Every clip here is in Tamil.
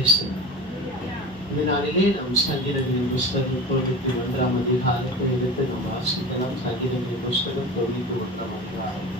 இந்த நாளிலே நாம் சங்கீதங்களின் புஸ்தகம் 91ஆம் அதிகாரத்தை எடுத்து நாம் வாசிக்கலாம். சங்கீதங்களின் புஸ்தகம் 91ஆம் அதிகாரம்.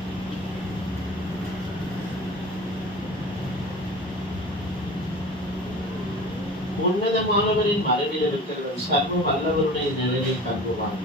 உன்னதமானவரின் மறைவில் இருக்கிறவன் சர்வ வல்லவருடைய நிழலில் தங்குவான்.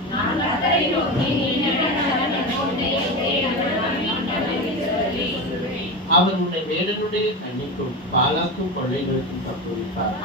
அவர் உன்னை வேடனுடைய கண்ணிக்கும் பாலாக்கும் கொள்ளைகளுக்கும் தப்புவிப்பார்.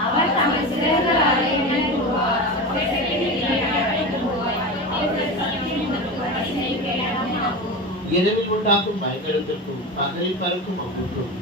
இரவில் உண்டாக்கும் பயங்கரத்திற்கும் பகலில் பறக்கும் அம்புக்கும்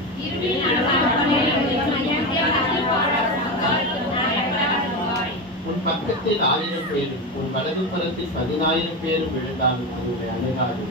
உன் பக்கத்தில் 1000 பேரும் உன் வலது புறத்தில் 10,000 பேரும் விழுந்தாலும் அது அணுகாது.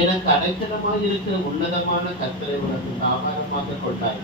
எனக்கு அடைக்கலமாய் இருக்கிற உன்னதமான கர்த்தரை உனக்கு ஆகாரமாக கொண்டாய்.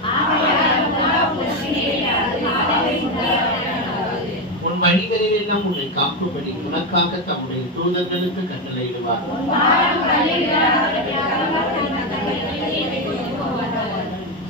உன் வழிகளில் எல்லாம் உன்னை காக்கும்படி உனக்காக தம்முடைய தூதர்களுக்கு கட்டளையிடுவார்.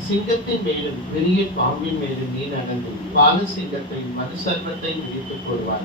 சிங்கத்தின் மேலும் பெரிய பாம்பின் மேலும் நீ நடந்து பால சிங்கத்தை மது சர்வத்தை மிதித்துப் போடுவார்.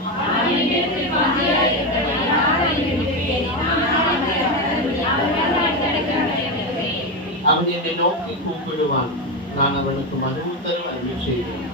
அவன் என்னை நோக்கி கூப்பிடுவான், நான் அவனுக்கு மது உத்தரவு அருள் செய்தேன்.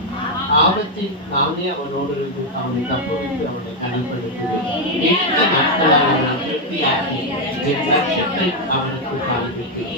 ஆபத்தில் நானே அவனோடு இருந்து அவனை தப்புவித்து அவனை கனப்படுத்துவேன். நீண்ட நாட்களால் அவனை திருப்தியாக்கி என் லட்சியத்தை அவனுக்கு காண்பித்தேன்.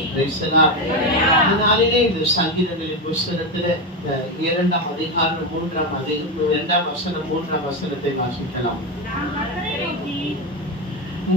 அதனாலே இந்த சங்கீதங்களின் புஸ்தகத்துல 2ஆம் அதிகாரம் 2ஆம் வசனம் 3ஆம் வசனத்தை வாசிக்கலாம்.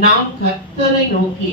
நாம் கர்த்தரை நோக்கி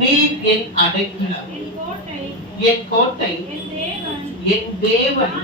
நீர் என் அடைக்கலம், என் கோட்டை, என் தேவன்,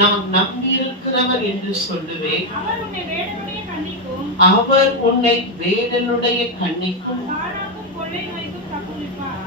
நாம் நம்பியிருக்கிறவர் என்று சொல்லுவேன். அவர் உன்னை வேடனுடைய கண்ணிக்கும்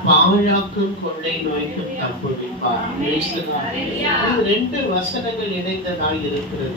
பாழாக்கும் கொள்ளை நோய்க்கும் தப்புவிப்பார். இது 2 வசனங்கள் இணைந்ததாய் இருக்கிறது.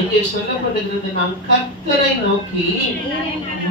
இங்கே சொல்லப்படுகிறது, நாம் கர்த்தரை நோக்கி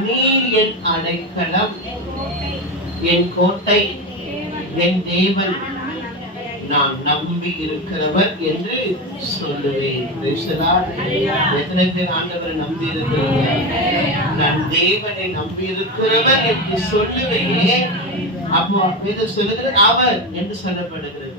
நீர் என் அடைக்கலம், என் கோட்டை, என் தேவன், நான் நம்பி இருக்கிறவர் என்று சொல்லுவேன். எத்தனை பேர் ஆண்டவரை நம்பி இருக்கிறீங்க? நான் தேவனை நம்பி இருக்கிறவர் என்று சொல்லுவேன். அப்போ இது சொல்லுகிறது அவர் என்று சொல்லப்படுகிறது.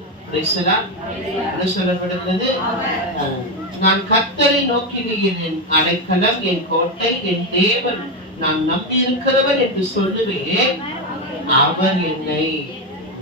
என்ன சொல்லப்படுகிறது? நான் கர்த்தரை நோக்கி நீர் என் அடைக்கலம், என் கோட்டை, என் தேவன், நான் நம்பி இருக்கிறவர் என்று சொல்லுவேன். அவர் என்னை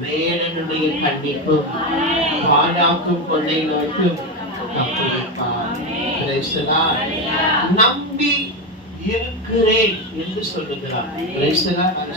வேடனுடைய கண்ணிக்கும் பாழாக்கும் கொள்ளை நோய்க்கும் தப்புவிப்பார். நம்பி இருக்கிறேன் என்று சொல்லுகிறார்.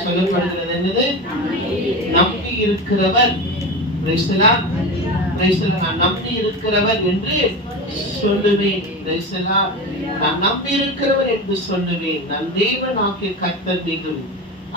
சொல்லப்படுகிறது என்னது? நம்பி இருக்கிறவர். நான் நம்பி இருக்கிறவர் என்று சொல்லுவேன். நான் நம்பி இருக்கிறவர் என்று சொல்லுவேன். நான் தேவனாகிய கர்த்தர் மீதும்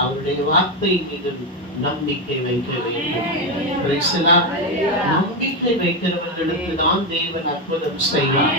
அவருடைய வார்த்தை மீதும் நம்பிக்கை வைக்க வேண்டும். நம்பிக்கை வைக்கிறவர்களுக்கு தான் தேவன் அற்புதம் செய்வார்.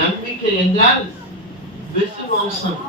நம்பிக்கை என்றால் விசுவாசம்.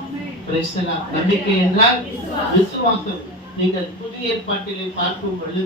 நம்பிக்கை என்றால் விசுவாசம். நீங்கள் புதிய ஏற்பாட்டிலே பார்க்கும் பொழுது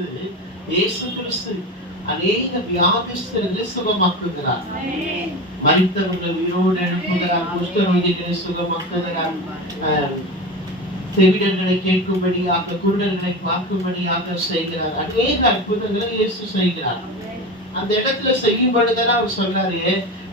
இயேசு கிறிஸ்து அநேக வியாதிஸ்தர்களை சுகமாக்குகிறார். மரித்தவர்கள் உயிரோடு எழுப்புகிறார். குஷ்டரோகிகளை சுகமாக்குகிறார். செவிடர்களை கேட்கும்படியாக, குருடர்களை பார்க்கும்படியாக செய்கிறார். அநேக அற்புதங்களை இயேசு செய்கிறார். அந்த இடத்துல செய்யும் பொழுதெல்லாம் அவர் சொல்றாரு,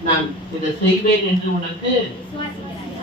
நான் இதை செய்வேன் என்று உனக்கு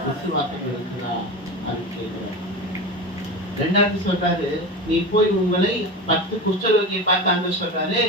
விசுவாசம் இருக்கிறார். ரெண்டாவது சொல்றாரு, நீ போய் உங்களை 10 குஷ்டரோகியை பார்த்தாங்க சொல்றாரு,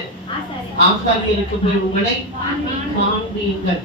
ஆசாரியருக்கு போய் உங்களை காண்பீங்கள்.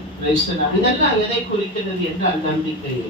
இதெல்லாம் எதை குறிக்கிறது என்றால் நம்பிக்கையை.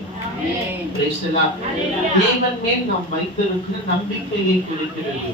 தேவன் மேல் நாம் வைத்திருக்கிற நம்பிக்கையை குறிக்கிறது.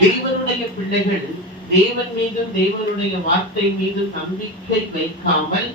தேவனுடைய பிள்ளைகள் தேவன் மீதும் தேவனுடைய வார்த்தை மீதும் நம்பிக்கை வைக்காமல்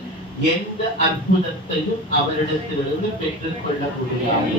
எந்த அற்புதத்தையும் அவரிடத்திலிருந்து பெற்றுக் கொள்ள முடியாது.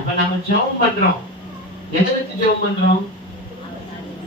இப்ப நம்ம ஜெபம் பண்றோம். எதற்கு ஜெபம் பண்றோம்?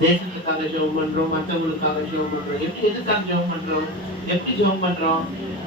தேசத்துக்காக ஜெபம் பண்றோம், மற்றவங்களுக்காக ஜெபம் பண்றோம். எப்படி எதுக்காக ஜெபம் பண்றோம்? எப்படி ஜெபம் பண்றோம்?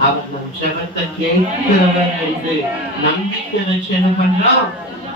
அவர் நம் ஜெபத்தை கேட்கிறவர் என்று நம்பிக்கை வச்சு என்ன பண்றோம்?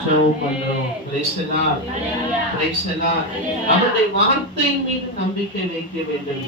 ஜெபம் பண்றோம். Praise the Lord. Praise the Lord. அவருடைய வார்த்தையின் மீது நம்பிக்கை வைக்க வேண்டும்.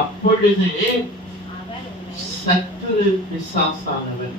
அப்பொழுது சத்துரு பிசாசானவன்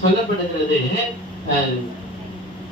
சொல்லப்படுகிறது,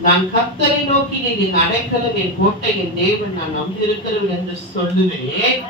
நான் கர்த்தரை நோக்கி என் அடைக்கலம், என் கோட்டை, என் தேவன், நான் நம்பியிருக்கிறவன் என்று சொல்லுவேன்,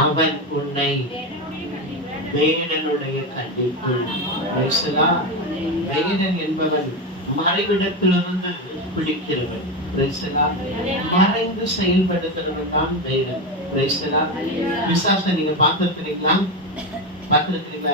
அவன் உன்னை வேடனுடைய கண்ணிக்குள். வேடன் என்பவன் மறைவிடத்திலிருந்து பிடிக்கிறவன், மறைந்து செயல்படுத்துறவன் தான் வேடன். பிசாசை நீங்க பார்த்திருக்கிறீங்களா?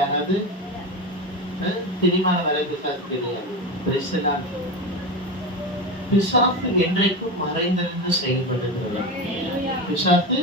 யாராவது சினிமால வர பிசாசு கிடையாது. பிசாசு என்றைக்கும் மறைந்திருந்து செயல்படுகிறவன். பிசாசு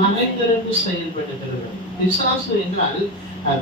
மறைந்திருந்து செயல்படுகிறவன். பிசாசு என்றால்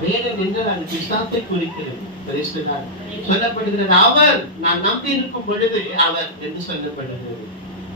வேடன் என்றால் அது பிசாசை குறிக்கிறது. சொல்லப்படுகிறது, அவர் நான் நம்பி இருக்கும் பொழுது அவர் என்று சொல்லப்படுகிறது.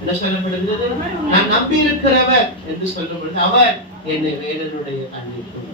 என்ன சொல்லப்படுகிறது? நான் நம்பி இருக்கிறவர் என்று சொல்லப்படுகிறது. அவர் என்னை வேடனுடைய கண்ணிக்கும்.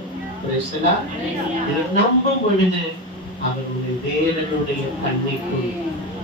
நம்பும் பொழுது அவருடைய வேடனுடைய கண்ணிக்கும்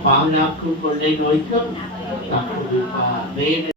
பாழாக்கும் கொள்ளை நோய்க்கும்